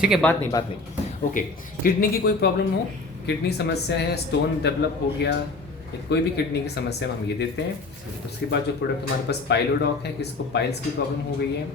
ठीक है, बात नहीं। ओके, किडनी की कोई प्रॉब्लम हो, किडनी समस्या है, स्टोन डेवलप हो गया या कोई भी किडनी की समस्या में हम ये देते हैं। उसके बाद जो प्रोडक्ट हमारे पास पाइलोडॉक है, किसको पाइल्स की प्रॉब्लम हो गई है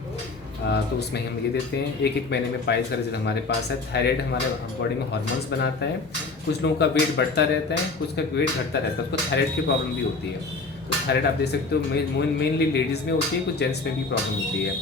तो उसमें हम ये देते हैं। एक महीने में पाइल्स का रिजल्ट हमारे पास है। थायराइड हमारे बॉडी में हार्मोन्स बनाता है। कुछ लोगों का वेट बढ़ता रहता है, कुछ का वेट घटता रहता है, उसको थायराइड की प्रॉब्लम भी होती है। तो थायराइड आप देख सकते हो मेनली लेडीज़ में होती है, कुछ जेंट्स में भी प्रॉब्लम होती है।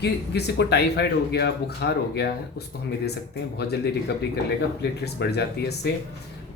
कि किसी को टाइफाइड हो गया, बुखार हो गया है, उसको हम ये दे सकते हैं, बहुत जल्दी रिकवरी कर लेगा, प्लेटलेट्स बढ़ जाती है इससे।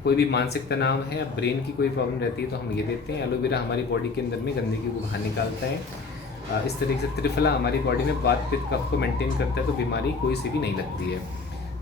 कोई भी मानसिक तनाव है या ब्रेन की कोई प्रॉब्लम रहती है तो हम ये देते हैं। एलोवेरा हमारी बॉडी के अंदर में गंदगी को बाहर निकालता है। इस तरीके से त्रिफला हमारी बॉडी में वात पित्त कफ को मेंटेन करता है, तो बीमारी कोई सी भी नहीं लगती है।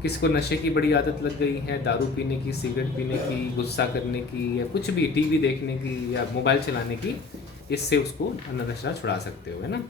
किसी को नशे की बड़ी आदत लग गई है, दारू पीने की, सिगरेट पीने की, गुस्सा करने की, या कुछ भी टीवी देखने की या मोबाइल चलाने की, इससे उसको नशा छुड़ा सकते हो, है ना।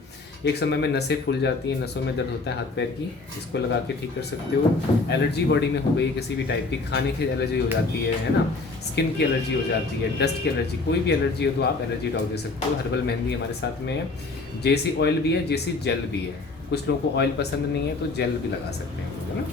एक समय में नसें फूल जाती हैं, नसों में दर्द होता है हाथ पैर की, इसको लगा के ठीक कर सकते हो। एलर्जी बॉडी में हो गई किसी भी टाइप की, खाने की एलर्जी हो जाती है ना, स्किन की एलर्जी हो जाती है, डस्ट की एलर्जी, कोई भी एलर्जी हो तो आप एलर्जी डॉग दे सकते हो। हर्बल मेहंदी हमारे साथ में है। जेसी ऑयल भी है, जेसी जेल भी है। कुछ लोगों को ऑयल पसंद नहीं है तो जेल भी लगा सकते हैं, है ना।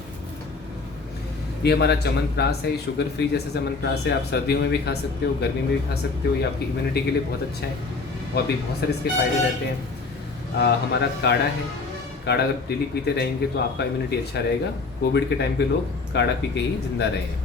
ये हमारा च्यवनप्राश है, ये शुगर फ्री जैसे च्यवनप्राश है। आप सर्दियों में भी खा सकते हो, गर्मी में भी खा सकते हो, ये आपकी इम्यूनिटी के लिए बहुत अच्छा है और भी बहुत सारे इसके फ़ायदे रहते हैं। हमारा काढ़ा है, काढ़ा अगर डेली पीते रहेंगे तो आपका इम्यूनिटी अच्छा रहेगा। कोविड के टाइम पे लोग काढ़ा पी के ही जिंदा रहे हैं,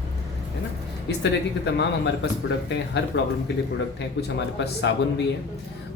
है ना। इस तरीके के तमाम हमारे पास प्रोडक्ट हैं, हर प्रॉब्लम के लिए प्रोडक्ट हैं। कुछ हमारे पास साबुन भी है,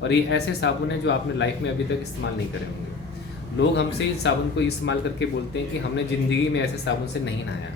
और ये ऐसे साबुन हैं जो आपने लाइफ में अभी तक इस्तेमाल नहीं करे होंगे। लोग हमसे इस साबुन को इस्तेमाल करके बोलते हैं कि हमने ज़िंदगी में ऐसे साबुन से नहीं नहाया,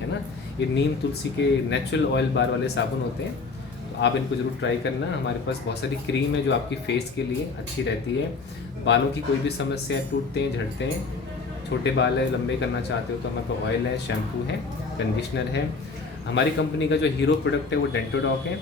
है ना। ये नीम तुलसी के नेचुरल ऑयल बार वाले साबुन होते हैं, तो आप इनको ज़रूर ट्राई करना। हमारे पास बहुत सारी क्रीम है जो आपकी फेस के लिए अच्छी रहती है। बालों की कोई भी समस्या है, टूटते हैं, झड़ते हैं, छोटे बाल है, लंबे करना चाहते हो तो हमारे पास ऑयल है, शैम्पू है, कंडीशनर है। हमारी कंपनी का जो हीरो प्रोडक्ट है वो डेंटोडॉक है।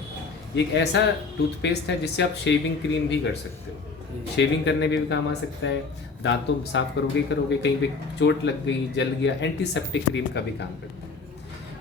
ये एक ऐसा टूथपेस्ट है जिससे आप शेविंग क्रीम भी कर सकते हो, शेविंग करने में भी काम आ सकता है। दांतों साफ करोगे कहीं पे चोट लग गई, जल गया, एंटीसेप्टिक क्रीम का भी काम करता है।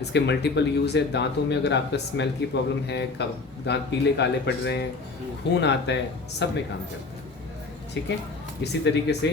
इसके मल्टीपल यूज़ है। दांतों में अगर आपका स्मेल की प्रॉब्लम है, दांत पीले काले पड़ रहे हैं, खून आता है, सब में काम करता है, ठीक है। इसी तरीके से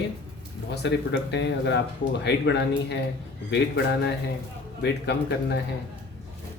बहुत सारे प्रोडक्ट हैं। अगर आपको हाइट बढ़ानी है, वेट बढ़ाना है, वेट कम करना है,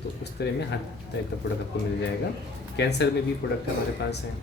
तो उस तरह में हर टाइप का प्रोडक्ट आपको मिल जाएगा। कैंसर में भी प्रोडक्ट हमारे पास हैं,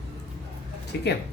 ठीक है।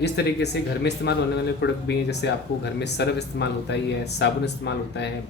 इस तरीके से घर में इस्तेमाल होने वाले प्रोडक्ट भी हैं, जैसे आपको घर में सर्फ इस्तेमाल होता ही है, साबुन इस्तेमाल होता है,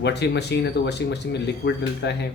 वॉशिंग मशीन है तो वॉशिंग मशीन में लिक्विड डलता है,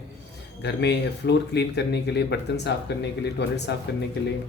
घर में फ्लोर क्लीन करने के लिए, बर्तन साफ़ करने के लिए, टॉयलेट साफ़ करने के लिए,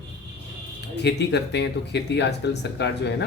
खेती करते हैं तो खेती आजकल सरकार जो है ना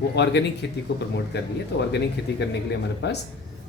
वो ऑर्गेनिक खेती को प्रमोट कर रही है, तो ऑर्गेनिक खेती करने के लिए हमारे पास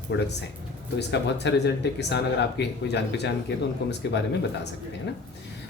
प्रोडक्ट्स हैं। तो इसका बहुत अच्छा रिजल्ट है। किसान अगर आपके कोई जान पहचान के तो उनको हम इसके बारे में बता सकते हैं ना।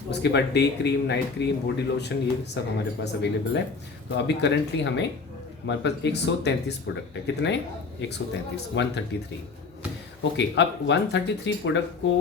उसके बाद day cream, night cream, body lotion, ये सब हमारे पास अवेलेबल है। तो अभी करंटली हमारे पास 133 प्रोडक्ट है। कितने? 133, 133। ओके, अब 133 प्रोडक्ट को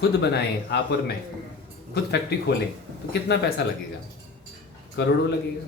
खुद बनाएं आप और मैं, खुद फैक्ट्री खोलें तो कितना पैसा लगेगा? करोड़ों लगेगा,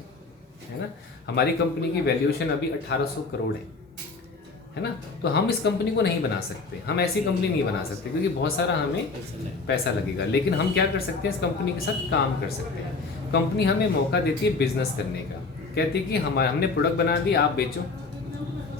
है ना। हमारी कंपनी की वैल्यूएशन अभी 1800 करोड़ है ना। तो हम इस कंपनी को नहीं बना सकते, हम ऐसी कंपनी नहीं बना सकते क्योंकि बहुत सारा हमें पैसा लगेगा। लेकिन हम क्या कर सकते हैं, इस कंपनी के साथ काम कर सकते हैं। कंपनी हमें मौका देती है बिजनेस करने का, कहती है कि हमने प्रोडक्ट बना दी, आप बेचो,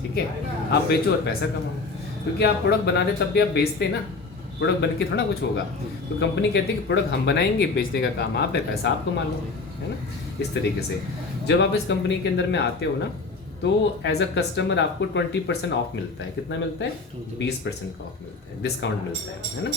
ठीक है, आप बेचो और पैसा कमाओ। क्योंकि आप प्रोडक्ट बना दे तब भी आप बेचते ना, प्रोडक्ट बन के थोड़ा कुछ होगा। तो कंपनी कहती है कि प्रोडक्ट हम बनाएंगे, बेचने का काम आप है, पैसा आपको मालूम है ना। इस तरीके से जब आप इस कंपनी के अंदर में आते हो ना, तो एज अ कस्टमर आपको 20% ऑफ मिलता है। कितना मिलता है? 20% का ऑफ मिलता है, डिस्काउंट मिलता है ना।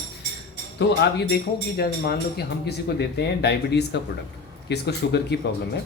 तो आप ये देखो कि जब मान लो कि हम किसी को देते हैं डायबिटीज़ का प्रोडक्ट, किसको शुगर की प्रॉब्लम है,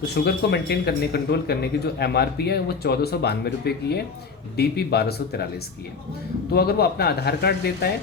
तो शुगर को मेंटेन करने, कंट्रोल करने की जो MRP है वो 1492 रुपये की है, DP 1243 की है। तो अगर वो अपना आधार कार्ड देता है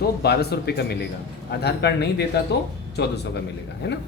तो 1200 रुपये का मिलेगा, आधार कार्ड नहीं देता तो 1400 का मिलेगा, है ना।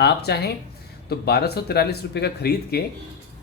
आप चाहें तो 1243 रुपये का खरीद के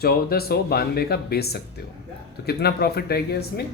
1492 का बेच सकते हो। तो कितना प्रॉफिट रह गया इसमें?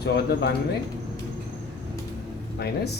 1492 माइनस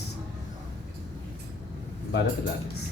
1243,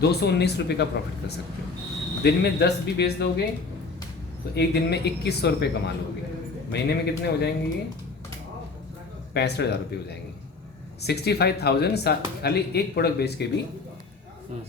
219 रुपये का प्रॉफिट कर सकते हो। दिन में 10 भी बेच दोगे तो एक दिन में 2100 रुपये कमा लोगे। महीने में कितने हो जाएंगे ये? 65,000 रुपये हो जाएंगे। 65,000 खाली एक प्रोडक्ट बेच के भी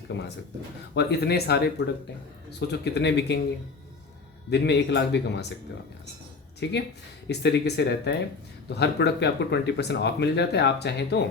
कमा सकते हो। और इतने सारे प्रोडक्ट हैं, सोचो कितने बिकेंगे, दिन में 1 लाख भी कमा सकते हो आप यहाँ से, ठीक है। इस तरीके से रहता है। तो हर प्रोडक्ट पे आपको 20% ऑफ मिल जाता है। आप चाहें तो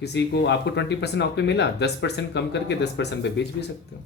किसी को आपको 20% ऑफ पे मिला, 10% कम करके 10% पे बेच भी सकते हो,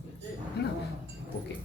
है ना। ओके,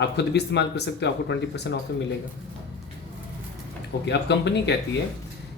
आप खुद भी इस्तेमाल कर सकते हो, आपको 20% ऑफ पे मिलेगा। ओके, अब कंपनी कहती है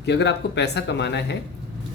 कि अगर आपको पैसा कमाना है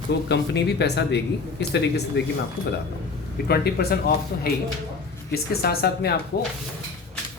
तो कंपनी भी पैसा देगी। किस तरीके से देगी मैं आपको बताता हूँ कि 20% ऑफ तो है ही, इसके साथ साथ में आपको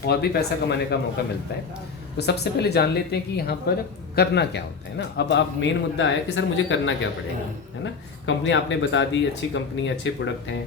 और भी पैसा कमाने का मौका मिलता है। तो सबसे पहले जान लेते हैं कि यहाँ पर करना क्या होता है ना। अब आप मेन मुद्दा आया कि सर मुझे करना क्या पड़ेगा, है ना। कंपनी आपने बता दी, अच्छी कंपनी, अच्छे प्रोडक्ट हैं,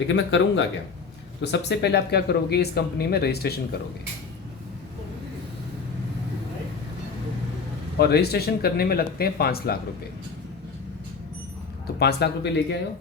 लेकिन मैं करूँगा क्या। तो सबसे पहले आप क्या करोगे, इस कंपनी में रजिस्ट्रेशन करोगे, और रजिस्ट्रेशन करने में लगते हैं 5 लाख रुपए। तो 5 लाख रुपए लेके आए हो?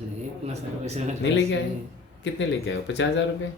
नहीं लेके आए? कितने लेके आए हो? 50,000 रुपये?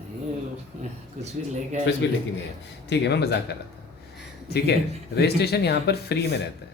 कुछ भी लेके आए, कुछ भी लेके नहीं आए, ठीक है, मैं मजाक कर रहा था, ठीक है। रजिस्ट्रेशन यहाँ पर फ्री में रहता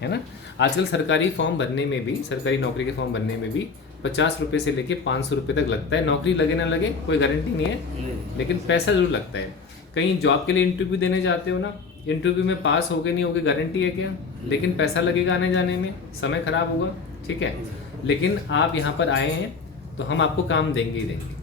है ना। आजकल सरकारी फॉर्म भरने में भी, सरकारी नौकरी के फॉर्म भरने में भी 50 रुपये से लेके 500 रुपये तक लगता है। नौकरी लगे ना लगे कोई गारंटी नहीं है, लेकिन पैसा जरूर लगता है। कहीं जॉब के लिए इंटरव्यू देने जाते हो ना, इंटरव्यू में पास हो गए नहीं होगे गारंटी है क्या, लेकिन पैसा लगेगा आने जाने में, समय खराब होगा, ठीक है। लेकिन आप यहाँ पर आए हैं तो हम आपको काम देंगे ही देंगे,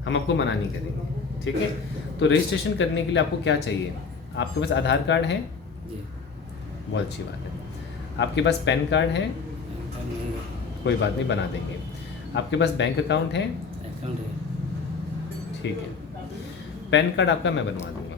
हम आपको मना नहीं करेंगे, ठीक है। तो रजिस्ट्रेशन करने के लिए आपको क्या चाहिए, आपके पास आधार कार्ड है? बहुत अच्छी बात है। आपके पास पैन कार्ड है? कोई बात नहीं, बना देंगे। आपके पास बैंक अकाउंट है? ठीक है, पैन कार्ड आपका मैं बनवा दूंगा,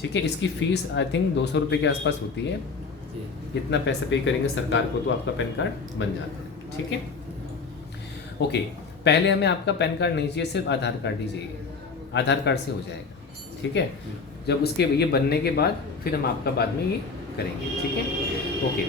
ठीक है। इसकी फ़ीस आई थिंक 200 रुपये के आसपास होती है। इतना पैसा पे करेंगे सरकार को तो आपका पैन कार्ड बन जाता है, ठीक है। ओके, पहले हमें आपका पैन कार्ड नहीं चाहिए, सिर्फ आधार कार्ड ही चाहिए। आधार कार्ड से हो जाएगा, ठीक है। जब उसके ये बनने के बाद फिर हम आपका बाद में ये करेंगे, ठीक है। ओके,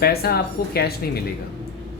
पैसा आपको कैश नहीं मिलेगा,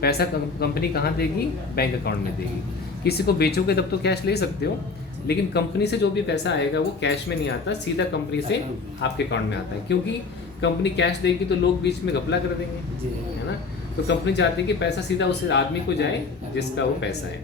पैसा कंपनी कहाँ देगी? बैंक अकाउंट में देगी। किसी को बेचोगे तब तो कैश ले सकते हो, लेकिन कंपनी से जो भी पैसा आएगा वो कैश में नहीं आता, सीधा कंपनी से आपके अकाउंट में आता है। क्योंकि कंपनी कैश देगी तो लोग बीच में घपला कर देंगे, है ना। तो कंपनी चाहती है कि पैसा सीधा उस आदमी को जाए जिसका वो पैसा है,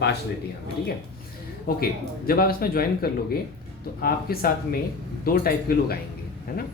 पार्शलिटी यहाँ पे, ठीक है। ओके, जब आप इसमें ज्वाइन कर लोगे तो आपके साथ में 2 टाइप के लोग आएंगे, है ना।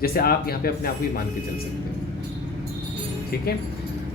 जैसे आप यहाँ पे अपने आप को ही मान के चल सकते हो, ठीक है।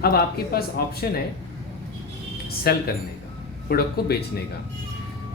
अब आपके पास ऑप्शन है सेल करने का, प्रोडक्ट को बेचने का।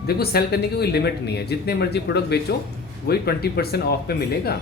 देखो, सेल करने की कोई लिमिट नहीं है, जितने मर्जी प्रोडक्ट बेचो वही 20% ऑफ पे मिलेगा,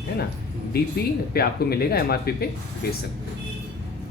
है ना। डीपी पे आपको मिलेगा, एमआरपी पे बेच सकते हो,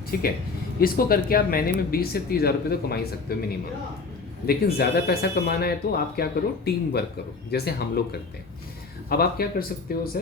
ठीक है। इसको करके आप महीने में 20 से 30 हज़ार रुपये तो कमा ही सकते हो मिनिमम। लेकिन ज़्यादा पैसा कमाना है तो आप क्या करो, टीम वर्क करो, जैसे हम लोग करते हैं। अब आप क्या कर सकते हो सर,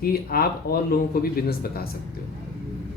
कि आप और लोगों को भी बिजनेस बता सकते हो।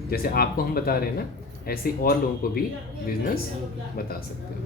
जैसे आपको हम बता रहे हैं ना, ऐसे और लोगों को भी बिजनेस बता सकते हो।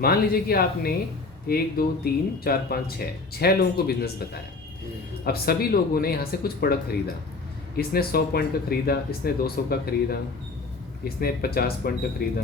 मान लीजिए कि आपने 1 2 3 4 5 6 लोगों को बिजनेस बताया। अब सभी लोगों ने यहाँ से कुछ प्रोडक्ट खरीदा, इसने 100 पॉइंट का खरीदा, इसने 200 का खरीदा, इसने 50 पॉइंट का खरीदा,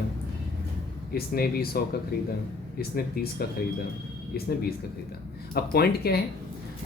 इसने भी 100 का खरीदा, इसने 30 का खरीदा, इसने 20 का खरीदा। अब पॉइंट क्या है,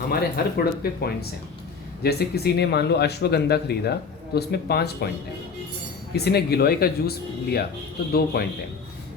हमारे हर प्रोडक्ट पे पॉइंट्स हैं। जैसे किसी ने मान लो अश्वगंधा खरीदा तो उसमें 5 पॉइंट है, किसी ने गिलोय का जूस लिया तो 2 पॉइंट है,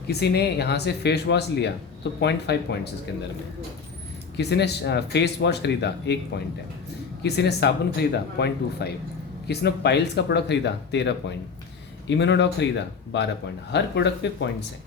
किसी ने यहाँ से फेस वॉश लिया तो 0.5 पॉइंट्स इसके अंदर में, किसी ने फेस वॉश खरीदा 1 पॉइंट है, किसी ने साबुन खरीदा 0.25, किसी ने पाइल्स का प्रोडक्ट खरीदा 13 पॉइंट, इम्यूनोडॉक खरीदा 12 पॉइंट। हर प्रोडक्ट पे पॉइंट्स हैं।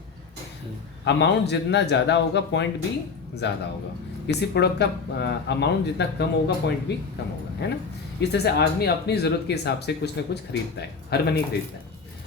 अमाउंट जितना ज़्यादा होगा पॉइंट भी ज़्यादा होगा, किसी प्रोडक्ट का अमाउंट जितना कम होगा पॉइंट भी कम होगा, है ना। इस तरह से आदमी अपनी ज़रूरत के हिसाब से कुछ ना कुछ खरीदता है, हर महीने खरीदता है,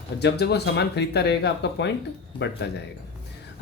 और जब जब वो सामान खरीदता रहेगा आपका पॉइंट बढ़ता जाएगा।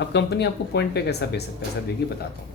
अब कंपनी आपको पॉइंट पे कैसा पैसा देगी बताता हूँ।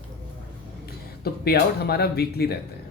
तो पे आउट हमारा वीकली रहता है,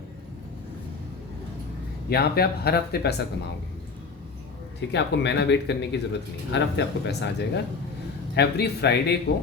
यहाँ पे आप हर हफ्ते पैसा कमाओगे, ठीक है। आपको महीना वेट करने की ज़रूरत नहीं, हर हफ्ते आपको पैसा आ जाएगा। एवरी फ्राइडे को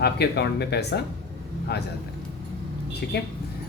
आपके अकाउंट में पैसा आ जाता है, ठीक है।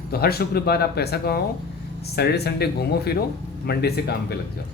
तो हर शुक्रवार आप पैसा कमाओ, सैटरडे संडे घूमो फिरो, मंडे से काम पे लग जाओ,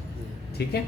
ठीक है।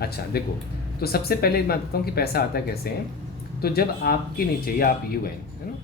अच्छा देखो, तो सबसे पहले मैं बताता हूँ कि पैसा आता कैसे है। तो जब आपके नीचे, या आप यू है ना,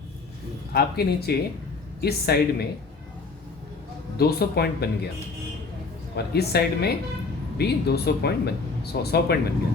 आपके नीचे इस साइड में 200 पॉइंट बन गया और इस साइड में भी 200 पॉइंट बन 100 पॉइंट बन गया,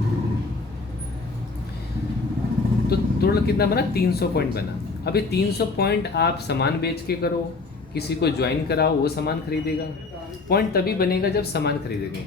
तो टोटल कितना बना, 300 पॉइंट बना। अभी 300 पॉइंट आप सामान बेच के करो, किसी को ज्वाइन कराओ, वो सामान खरीदेगा। पॉइंट तभी बनेगा जब सामान खरीदेंगे।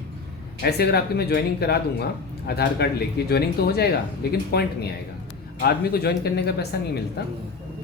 ऐसे अगर आपकी मैं ज्वाइनिंग करा दूंगा आधार कार्ड लेके, ज्वाइनिंग तो हो जाएगा लेकिन पॉइंट नहीं आएगा। आदमी को ज्वाइन करने का पैसा नहीं मिलता,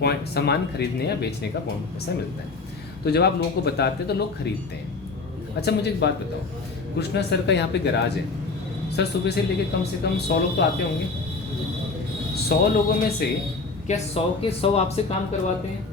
पॉइंट सामान खरीदने या बेचने का पॉइंट पैसा मिलता है। तो जब आप लोगों को बताते हैं तो लोग खरीदते हैं। अच्छा मुझे एक बात बताओ, कृष्णा सर का यहाँ पे गराज है, सर सुबह से लेके कम से कम 100 लोग तो आते होंगे। 100 लोगों में से क्या 100 के 100 आपसे काम करवाते हैं?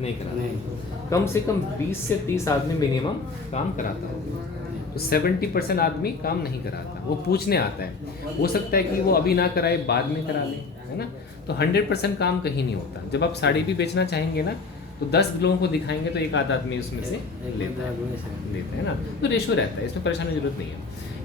नहीं कराते। कम से कम 20 से 30 आदमी मिनिमम काम कराता होगा। तो 70% आदमी काम नहीं कराता, वो पूछने आता है। हो सकता है कि वो अभी ना कराए, बाद में करा ले, है ना। तो 100% काम कहीं नहीं होता। जब आप साड़ी भी बेचना चाहेंगे ना, तो 10 लोगों को दिखाएंगे तो एक आध आदमी उसमें से लेता है ना। तो रेशो रहता है, इसमें परेशानी की जरूरत नहीं है।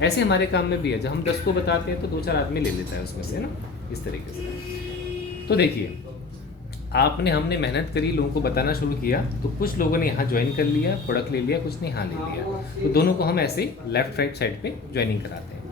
ऐसे हमारे काम में भी है, जब हम 10 को बताते हैं तो 2-4 आदमी ले लेता है उसमें से ना, इस तरीके से। तो देखिए, हमने मेहनत करी, लोगों को बताना शुरू किया, तो कुछ लोगों ने यहाँ ज्वाइन कर लिया, प्रोडक्ट ले लिया, कुछ ने यहाँ ले लिया। तो दोनों को हम ऐसे ही लेफ्ट राइट साइड पे ज्वाइनिंग कराते हैं।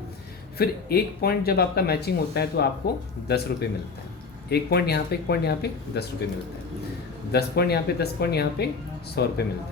फिर एक पॉइंट जब आपका मैचिंग होता है तो आपको 10 रुपये मिलता है। एक पॉइंट यहाँ पे, एक पॉइंट यहाँ पे 10 रुपये मिलता है। 10 पॉइंट यहाँ पे, 10 पॉइंट यहाँ पे 100 रुपये मिलता है।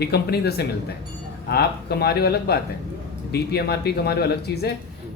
ये कंपनी तरफ से मिलता है। आप कमा रहे हो अलग बात है, DPMRP कमा रहे हो अलग चीज़ है,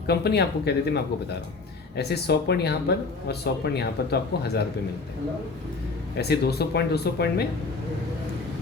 कंपनी आपको कह देती है, मैं आपको बता रहा हूँ। ऐसे 100 पॉइंट यहाँ पर और 100 पॉइंट यहाँ पर तो आपको 1000 रुपये मिलते हैं। ऐसे 200 पॉइंट में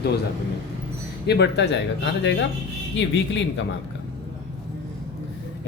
2000 रुपये मिलते हैं। ये बढ़ता जाएगा, कहाँ तक जाएगा? ये वीकली इनकम आपका।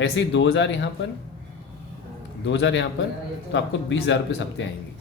ऐसे ही 2000 यहाँ पर, 2000 यहाँ पर, तो आपको 20,000 रुपये हफ्ते आएंगे।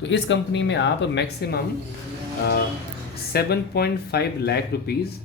तो इस कंपनी में आप maximum 7.5 lakh rupees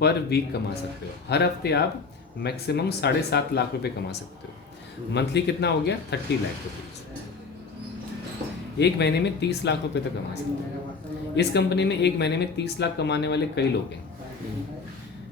per week कमा सकते हो। हर हफ्ते आप मैक्सिमम 7.5 लाख रुपये कमा सकते हो। मंथली कितना हो गया? 30 लाख रुपीज़। एक महीने में 30 लाख रुपए तक कमा सकते हैं। इस कंपनी में एक महीने में 30 लाख कमाने वाले कई लोग हैं।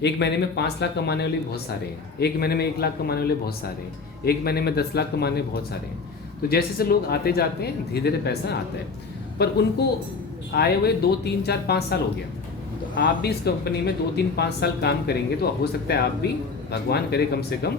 एक महीने में 5 लाख कमाने वाले बहुत सारे हैं। एक महीने में 1 लाख कमाने वाले बहुत सारे हैं। एक महीने में 10 लाख कमाने वाले बहुत सारे हैं। तो जैसे जैसे लोग आते जाते हैं, धीरे धीरे पैसा आता है। पर उनको आए हुए 2, 3, 4, 5 साल हो गया। तो आप भी इस कंपनी में 2, 3, 5 साल काम करेंगे तो हो सकता है आप भी, भगवान करे, कम से कम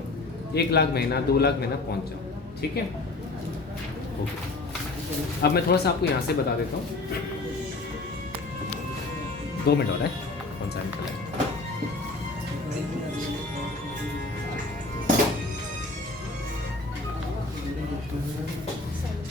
1 लाख महीना, 2 लाख महीना पहुंच जाओ। ठीक है, ओके। अब मैं थोड़ा सा आपको यहाँ से बता देता हूँ। 2 मिनट और है, कौन सा मिनट है?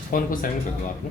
फोन को साइड कर दो आपको।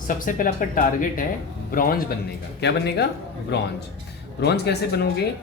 सबसे पहले आपका टारगेट है ब्रॉन्ज बनने का। क्या बनने का? ब्रॉन्ज। ब्रॉन्ज कैसे बनोगे?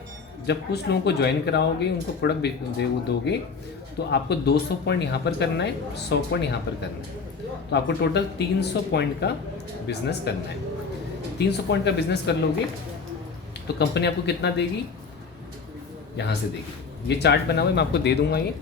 जब कुछ लोगों को ज्वाइन कराओगे, उनको प्रोडक्ट दोगे, तो आपको 200 पॉइंट यहाँ पर करना है, 100 पॉइंट यहाँ पर करना है। तो आपको टोटल 300 पॉइंट का बिजनेस करना है। 300 पॉइंट का बिजनेस कर लोगे तो कंपनी आपको कितना देगी? यहाँ से देगी। ये चार्ट बना हुआ है, मैं आपको दे दूंगा। ये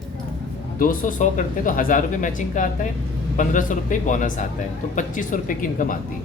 200-100 करते हैं तो 1000 रुपये मैचिंग का आता है, 1500 रुपये बोनस आता है, तो 2500 रुपये की इनकम आती है।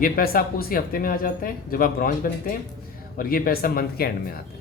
ये पैसा आपको उसी हफ्ते में आ जाता है जब आप ब्रॉन्ज बनते हैं, और ये पैसा मंथ के एंड में आता है।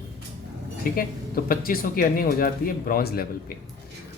ठीक है, तो 2500 की अर्निंग हो जाती है ब्रॉन्ज लेवल पे।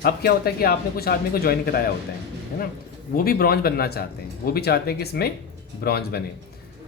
अब क्या होता है कि आपने कुछ आदमी को ज्वाइन कराया होता है ना, वो भी ब्रॉन्ज बनना चाहते हैं, वो भी चाहते हैं कि इसमें ब्रॉन्ज बने,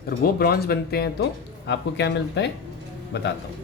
और वो ब्रॉन्ज बनते हैं तो आपको क्या मिलता है बताता हूँ।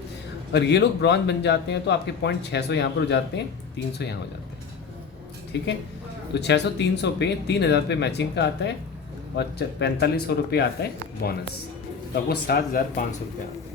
और ये लोग ब्रॉन्ज बन जाते हैं तो आपके पॉइंट 600 यहाँ पर हो जाते हैं, 300 यहाँ हो जाते हैं। ठीक है, तो 600 300 पे 3000 रुपये मैचिंग का आता है, और 4500 रुपये आता है बोनस, तो आपको 7500 रुपये आता है।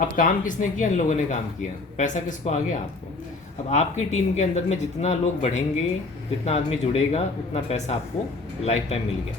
अब काम किसने किया? इन लोगों ने काम किया। पैसा किसको आ गया? आपको। अब आपकी टीम के अंदर में जितना लोग बढ़ेंगे, जितना आदमी जुड़ेगा, उतना पैसा आपको लाइफ टाइम मिल गया।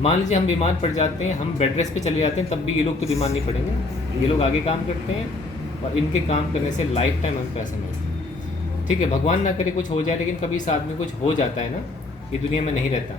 मान लीजिए हम बीमार पड़ जाते हैं, हम बेड रेस्ट पे चले जाते हैं, तब भी ये लोग तो बीमार नहीं पड़ेंगे। ये लोग आगे काम करते हैं और इनके काम करने से लाइफ टाइम हमें पैसा मिलता है। ठीक है, भगवान ना करे कुछ हो जाए, लेकिन कभी इस आदमी कुछ हो जाता है ना, ये दुनिया में नहीं रहता।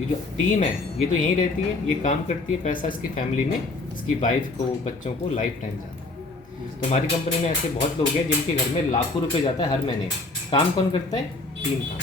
ये जो टीम है ये तो यहीं रहती है, ये काम करती है, पैसा इसकी फैमिली में, इसकी वाइफ को, बच्चों को लाइफ टाइम जाता है। तो हमारी कंपनी में ऐसे बहुत लोग हैं जिनके घर में लाखों रुपए जाता है हर महीने। काम कौन करता है? टीम काम।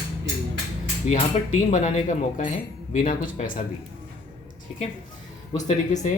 तो यहाँ पर टीम बनाने का मौका है बिना कुछ पैसा दिए। ठीक है, उस तरीके से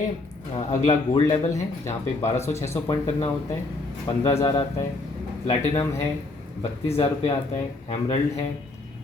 अगला गोल्ड लेवल है जहाँ पे 1200-600 पॉइंट करना होता है, 15,000 आता है। प्लैटिनम है 32,000 रुपये आता है। एमरल्ड है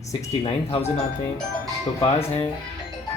69,000 आते हैं। टोपाज है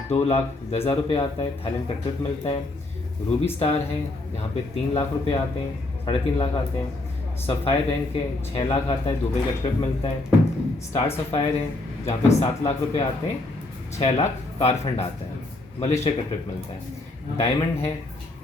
2,10,000 रुपये आता है, थाईलैंड का ट्रिप मिलता है। रूबी स्टार है यहाँ पे 3 लाख रुपये आते हैं, 3.5 लाख आते हैं। सफ़ायर रैंक है 6 लाख आता है, दुबई का ट्रिप मिलता है। स्टार सफ़ायर है जहाँ पे 7 लाख रुपए आते हैं, 6 लाख कार फंड आता है, मलेशिया का ट्रिप मिलता है। डायमंड है,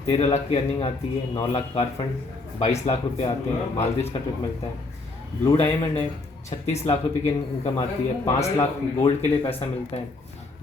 13 लाख की अर्निंग आती है, 9 लाख कार फंड, 22 लाख रुपए आते हैं, मालदीव का ट्रिप मिलता है। ब्लू डायमंड है, 36 लाख रुपए की इनकम आती है, 5 लाख गोल्ड के लिए पैसा मिलता है।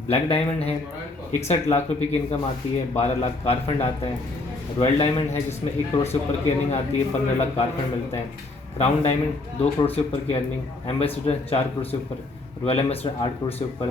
ब्लैक डायमंड है, 61 लाख रुपए की इनकम आती है, 12 लाख कार फंड आता है। रॉयल डायमंड है जिसमें 1 करोड़ से ऊपर की अर्निंग आती है, 15 लाख कार फंड मिलता है। क्राउन डायमंड 2 करोड़ से ऊपर की अर्निंग, एम्बेसडर 4 करोड़ से ऊपर, रॉयल एम्बेसडर 8 करोड़ से ऊपर,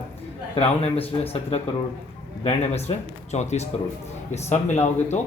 crown ambassador 17 crore, brand ambassador 34 crore. ये सब मिलाओगे तो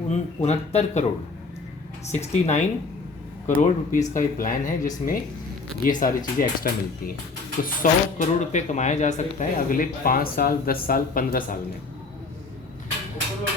69 करोड़ 69 करोड़ रुपीज़ का ये प्लान है जिसमें ये सारी चीज़ें एक्स्ट्रा मिलती हैं। तो 100 करोड़ रुपए कमाया जा सकता है अगले 5 साल, 10 साल, 15 साल में।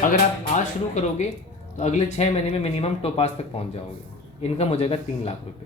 अगर आप आज शुरू करोगे तो अगले 6 महीने में मिनिमम टोपास तक पहुंच जाओगे, इनकम हो जाएगा 3 लाख रुपए।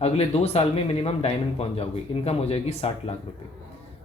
अगले 2 साल में मिनिमम डायमंड पहुंच जाओगे, इनकम हो जाएगी 60 लाख रुपए।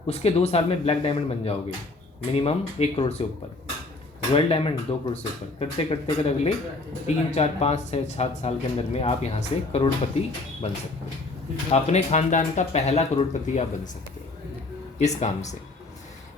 उसके 2 साल में ब्लैक डायमंड बन जाओगे, मिनिमम 1 करोड़ से ऊपर। रॉयल डायमंड 2 करोड़ से ऊपर, करते करते कर अगले 3, 4, 5, 6, 7 साल के अंदर में आप यहाँ से करोड़पति बन सकते हो। अपने खानदान का पहला करोड़पति आप बन सकते हो इस काम से।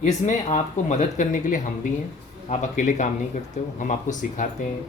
इसमें आपको मदद करने के लिए हम भी हैं, आप अकेले काम नहीं करते हो, हम आपको सिखाते हैं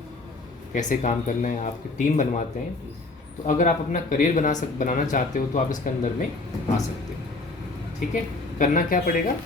कैसे काम करना है, आपकी टीम बनवाते हैं। तो अगर आप अपना करियर बनाना चाहते हो तो आप इसके अंदर में आ सकते हो। ठीक है, करना क्या पड़ेगा,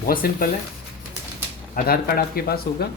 बहुत सिंपल है। आधार कार्ड आपके पास होगा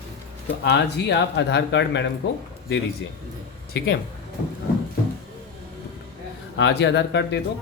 तो आज ही आप आधार कार्ड मैडम को दे दीजिए। ठीक है, आज ही आधार कार्ड दे दो।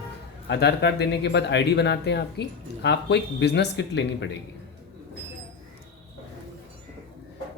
आधार कार्ड देने के बाद आईडी बनाते हैं आपकी, आपको एक बिजनेस किट लेनी पड़ेगी।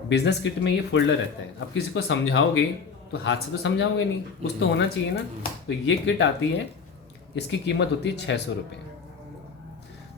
बिजनेस किट में ये फोल्डर रहता है, आप किसी को समझाओगे तो हाथ से तो समझाओगे नहीं, कुछ तो होना चाहिए ना। तो ये किट आती है, इसकी कीमत होती है 600 रुपये।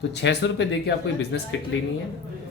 तो 600 रुपये दे के आपको एक बिज़नेस किट लेनी है,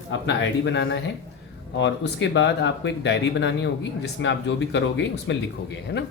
अपना आईडी बनाना है और उसके बाद आपको एक डायरी बनानी होगी जिसमें आप जो भी करोगे उसमें लिखोगे, है ना।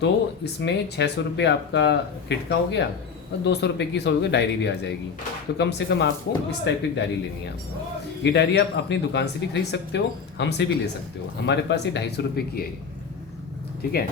तो इसमें 600 रुपये आपका किट का हो गया और 200 रुपये की 100 रुपये डायरी भी आ जाएगी। तो कम से कम आपको इस टाइप की डायरी लेनी है आपको। ये डायरी आप अपनी दुकान से भी खरीद सकते हो, हमसे भी ले सकते हो। हमारे पास ये 250 रुपये की है ये, ठीक है।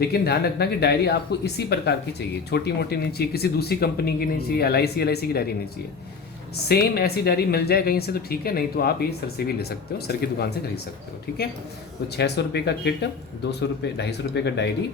लेकिन ध्यान रखना कि डायरी आपको इसी प्रकार की चाहिए, छोटी मोटी नहीं चाहिए, किसी दूसरी कंपनी की नहीं चाहिए, LIC की डायरी नहीं चाहिए। सेम ऐसी डायरी मिल जाए कहीं से तो ठीक है, नहीं तो आप ये सर से भी ले सकते हो, सर की दुकान से खरीद सकते हो। ठीक है, तो 600 रुपये का किट, 200 रुपये 250 रुपये का डायरी,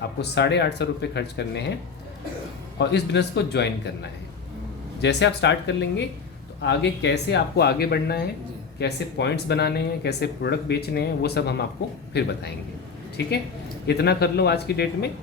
आपको 850 रुपये खर्च करने हैं और इस बिज़नेस को ज्वाइन करना है। जैसे आप स्टार्ट कर लेंगे तो आगे कैसे आपको आगे बढ़ना है, कैसे पॉइंट्स बनाने हैं, कैसे प्रोडक्ट बेचने हैं, वो सब हम आपको फिर बताएंगे। ठीक है, इतना कर लो आज की डेट में।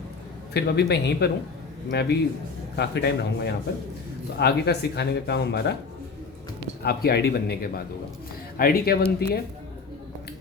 फिर अभी मैं यहीं पर हूँ, मैं अभी काफ़ी टाइम रहूँगा यहाँ पर। तो आगे का सिखाने का काम हमारा आपकी आईडी बनने के बाद होगा। आईडी क्या बनती है,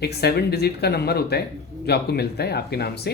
एक 7 डिजिट का नंबर होता है जो आपको मिलता है आपके नाम से,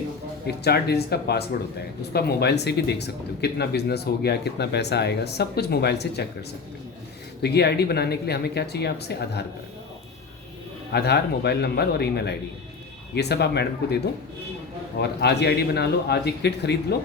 एक 4 डिजिट का पासवर्ड होता है। उसको आप मोबाइल से भी देख सकते हो, कितना बिजनेस हो गया, कितना पैसा आएगा, सब कुछ मोबाइल से चेक कर सकते हो। तो ये आईडी बनाने के लिए हमें क्या चाहिए आपसे, आधार कार्ड, आधार, मोबाइल नंबर और ईमेल आईडी, ये सब आप मैडम को दे दो और आज ही आईडी बना लो, आज ही किट खरीद लो।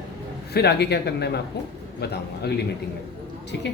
फिर आगे क्या करना है मैं आपको बताऊँगा अगली मीटिंग में। ठीक है,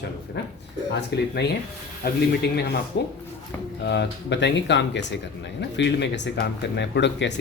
चलो फिर हाँ, आज के लिए इतना ही है। अगली मीटिंग में हम आपको बताएंगे काम कैसे करना है ना, फील्ड में कैसे काम करना है, प्रोडक्ट कैसे